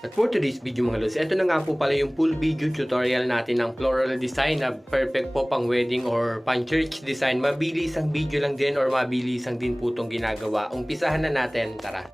At for today's video mga lods, ito na nga po pala yung full video tutorial natin ng floral design na perfect po pang wedding or pang church design. Mabilis ang video lang din or mabilis ang din po itong ginagawa. Umpisahan na natin, tara!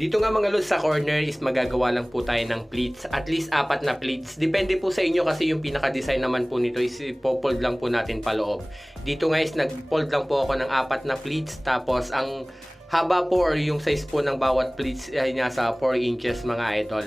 Dito nga mga lods sa corner is magagawa lang po tayo ng pleats. At least 4 na pleats. Depende po sa inyo kasi yung pinaka-design naman po nito is ipopold lang po natin paloob. Dito nga is nag-fold lang po ako ng 4 na pleats. Tapos ang haba po or yung size po ng bawat pleats ay nasa 4 inches mga idol.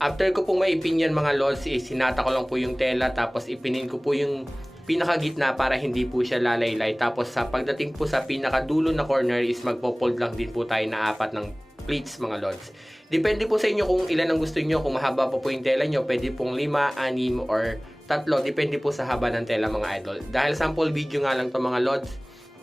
After ko pong maipin yan mga lods is hinata ko lang po yung tela tapos ipinin ko po yung pinakagitna para hindi po siya lalaylay. Tapos sa pagdating po sa pinakadulo na corner is magpo-fold lang din po tayo na 4 ng pleats mga lods. Depende po sa inyo kung ilan ang gusto niyo. Kung mahaba po yung tela nyo, pwede pong 5, 6 or 3. Depende po sa haba ng tela mga idol. Dahil sample video nga lang to mga lods,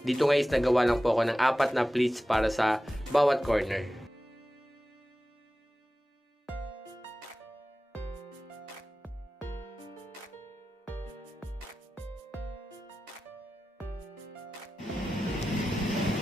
dito nga is nagawa lang po ako ng 4 na pleats para sa bawat corner.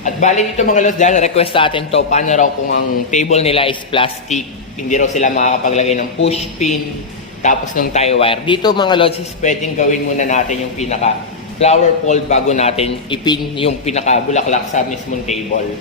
At bali dito mga lods, dahil request sa atin to, paano raw kung ang table nila is plastic, hindi raw sila makakapaglagay ng push pin, tapos ng tie wire. Dito mga lods is pwedeng gawin muna natin yung pinaka flower fold bago natin ipin yung pinaka bulaklak sa mismong table.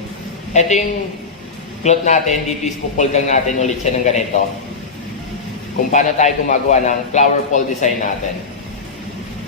Ito yung cloth natin, dito is pupold lang natin ulit siya ng ganito. Kung paano tayo gumagawa ng flower fold design natin.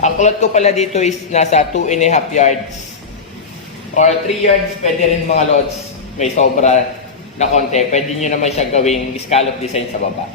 Ang cloth ko pala dito is nasa 2.5 yards or 3 yards, pwede rin mga lods. May sobra na konti, pwede nyo naman siya gawing scallop design sa baba.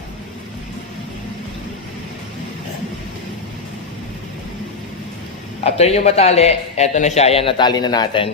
After nyo matali, eto na siya, yan, natali na natin.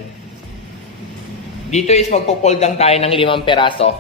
Dito is magpo-fold lang tayo ng 5 peraso.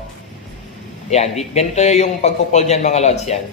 Yan, ganito yung pagpo-fold yan mga lods yan.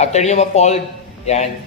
After nyo ma-fold, yan,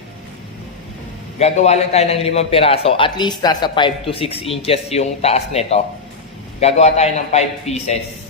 gagawa lang tayo ng 5 piraso. At least nasa 5 to 6 inches yung taas nito. Gagawa tayo ng 5 pieces.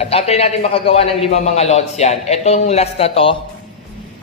At after natin makagawa ng 5 mga lots yan, etong last na to,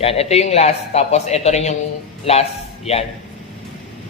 yan, ito yung last, tapos ito rin yung last, yan.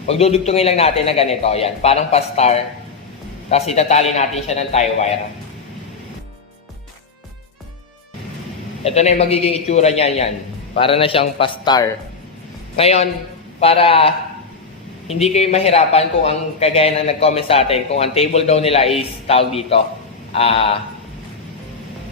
Magdudugtungin lang natin na ganito, yan, parang pa-star. Tapos itatali natin siya ng tie wire. Ito na yung magiging itsura niya, yan. Para na siyang pa-star. Ngayon, para hindi kayo mahirapan kung ang kagaya na nag-comment sa atin, kung ang table daw nila is tawag dito,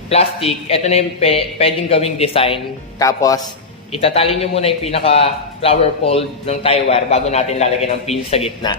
plastic, ito na yung pwedeng gawing design. Tapos, itatali nyo muna yung pinaka flower fold ng tie wire bago natin lalagyan ng pin sa gitna.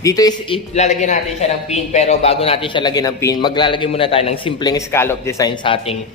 Dito is ilalagyan natin siya ng pin, pero bago natin siya lagyan ng pin, maglalagay muna tayo ng simpleng scallop design sa ating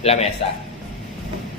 lamesa.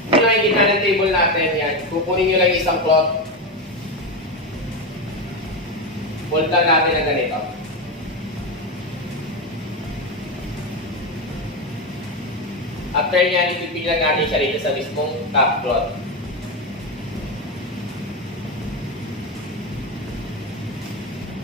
Ito na yung gitna ng table natin. Yan. Kukunin nyo lang yung isang cloth. Fold lang natin ng ganito. After yan, ipipin lang natin siya rito sa mismong top cloth.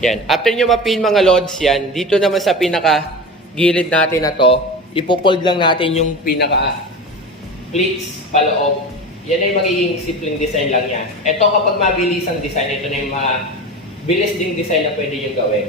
Yan. After nyo mapin mga lods yan, dito naman sa pinaka gilid natin na to, ipopold lang natin yung pinaka pleats paloob. Yan ay magiging simpleng design lang yan. Ito kapag mabilis ang design, ito na yung mabilis ding design na pwede nyo gawin.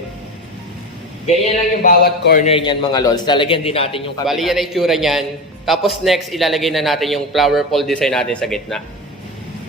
Ganyan lang yung bawat corner niyan mga lods. Lalagyan din natin yung kabila. Bali yan ay tsura niyan. Tapos next, ilalagay na natin yung flower fold design natin sa gitna.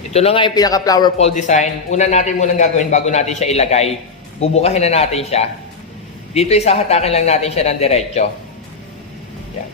Ito na nga yung pinaka flower fold design. Una natin munang gagawin bago natin siya ilagay. Bubukahin na natin siya. Dito isahatakin lang natin siya ng diretso. Yan.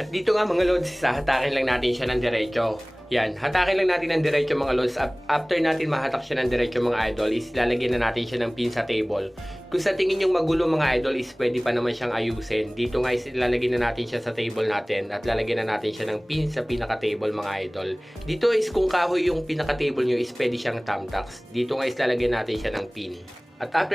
At dito nga mga lods, isahatakin lang natin siya ng diretso. Yan, hatakin lang natin ng diretso mga lods. After natin mahatak siya ng diretso mga idol, is lalagyan na natin siya ng pin sa table. Kung sa tingin yung magulo mga idol, is pwede pa naman siyang ayusin. Dito nga is lalagyan na natin siya sa table natin at lalagyan na natin siya ng pin sa pinaka-table mga idol. Dito is kung kahoy yung pinaka-table nyo, is pwede siyang thumbtacks. Dito nga is lalagyan natin siya ng pin. At after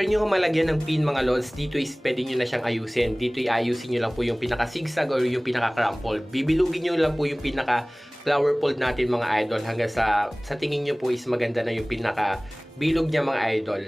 nyo malagyan ng pin mga lods, dito is pwede nyo na siyang ayusin. Dito i-ayusin nyo lang po yung pinaka-zigzag or yung pinaka-crumple. Bibilugin nyo lang po yung pinaka-flower fold natin mga idol hanggang sa tingin nyo po is maganda na yung pinaka-bilog niya mga idol.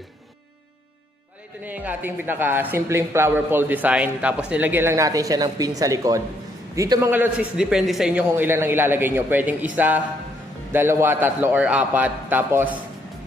Ito na yung ating pinaka-simpleng flower fold design. Tapos nilagyan lang natin siya ng pin sa likod. Dito mga lods is depende sa inyo kung ilan ang ilalagay nyo. Pwedeng isa, dalawa, tatlo, or apat. Tapos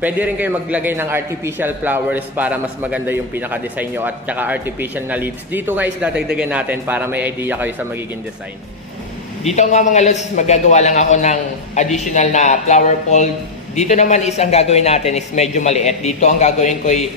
pwede rin kayo maglagay ng artificial flowers para mas maganda yung pinaka-design nyo at saka artificial na leaves. Dito guys, dadagdagan natin para may idea kayo sa magiging design. Dito nga mga lods, magagawa lang ako ng additional na flower fold. Dito naman is ang gagawin natin is medyo maliit. Dito ang gagawin ko ay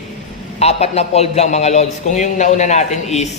4 na fold lang mga lods. Kung yung nauna natin is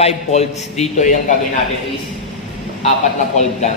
5 folds, dito yung gagawin natin is 4 na fold lang.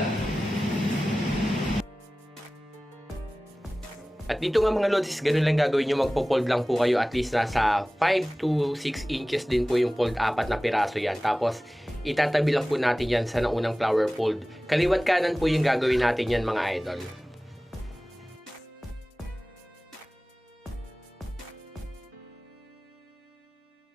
At dito nga mga lods, ganun lang gagawin nyo, magpo-fold lang po kayo at least nasa 5 to 6 inches din po yung fold, 4 na piraso yan. Tapos itatabi lang po natin yan sa naunang flower fold. Kaliwat kanan po yung gagawin natin yan mga idol.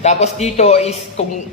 Tapos dito is kung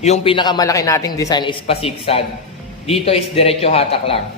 yung pinakamalaki nating design is pasigsag, dito is diretso hatak lang.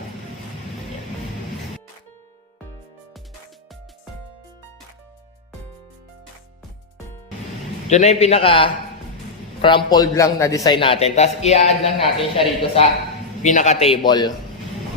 Ito na yung pinaka-crumpled lang na design natin. Tapos i-add lang natin siya rito sa pinaka-table.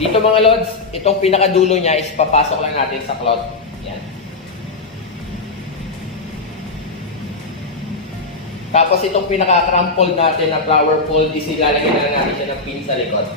Dito mga lods, itong pinaka-dulo niya is papasok lang natin sa cloth. Yan. Tapos itong pinaka-crumpled natin na flower fold is ilalagay na lang natin siya ng pin sa likod.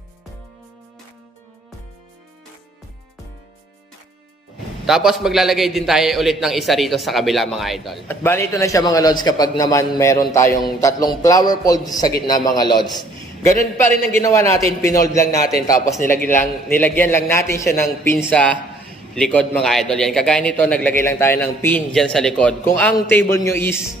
Tapos maglalagay din tayo ulit ng isa rito sa kabila mga idol. At bali ito na siya mga lods kapag naman meron tayong 3 flower fold sa gitna mga lods. Ganun pa rin ang ginawa natin, pinold lang natin tapos nilagyan lang natin siya ng pin sa likod mga idol. Yan, kagaya nito naglagay lang tayo ng pin dyan sa likod. Kung ang table nyo is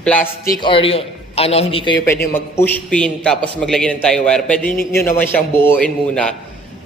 plastic or yung hindi kayo pwedeng mag-push pin tapos maglagay ng tie wire, pwede nyo naman siyang buuin muna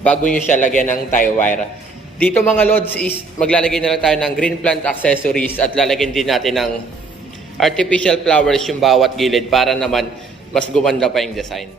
bago nyo siya lagyan ng tie wire. Dito mga lods is maglalagay na lang tayo ng green plant accessories at lalagyan din natin ng artificial flowers yung bawat gilid para naman mas gumanda pa yung design.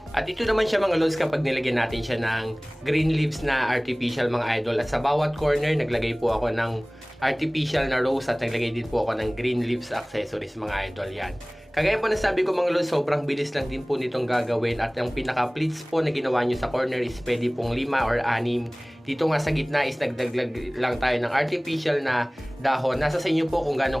At ito naman siya mga lods kapag nilagyan natin siya ng green leaves na artificial mga idol. At sa bawat corner naglagay po ako ng artificial na rose at naglagay din po ako ng green leaves accessories mga idol. Yan. Kagaya po nasabi ko mga lods, sobrang bilis lang din po nitong gagawin at yung pinaka pleats po na ginawa nyo sa corner is pwede pong 5 or 6. Dito nga sa gitna is nagdaglag lang tayo ng artificial na dahon. Nasa sa inyo po kung gaano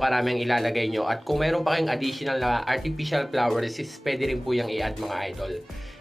karami ang ilalagay nyo. At kung mayroon pa kayong additional na artificial flowers is pwede rin po yung i-add mga idol.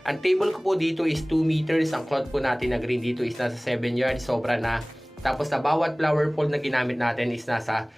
Ang table ko po dito is 2 meters. Ang cloth po natin na green dito is nasa 7 yards. Sobra na. Tapos sa bawat flower fold na ginamit natin is nasa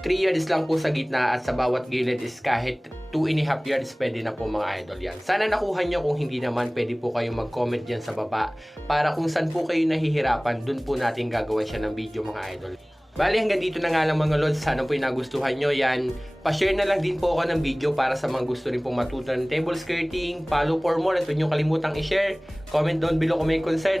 3 yards lang po sa gitna at sa bawat gilid is kahit 2.5 yards pwede na po mga idol yan. Sana nakuha nyo, kung hindi naman pwede po kayong mag-comment dyan sa baba para kung saan po kayo nahihirapan, dun po natin gagawan siya ng video mga idol. Bali hanggang dito na nga lang mga lods, sana po yung nagustuhan nyo yan. Pa-share na lang din po ako ng video para sa mga gusto rin pong matuto ng table skirting. Follow for more at huwag nyo kalimutang i-share. Comment down below kung may concern.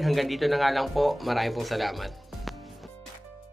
Hanggang dito na nga lang po, maraming pong salamat.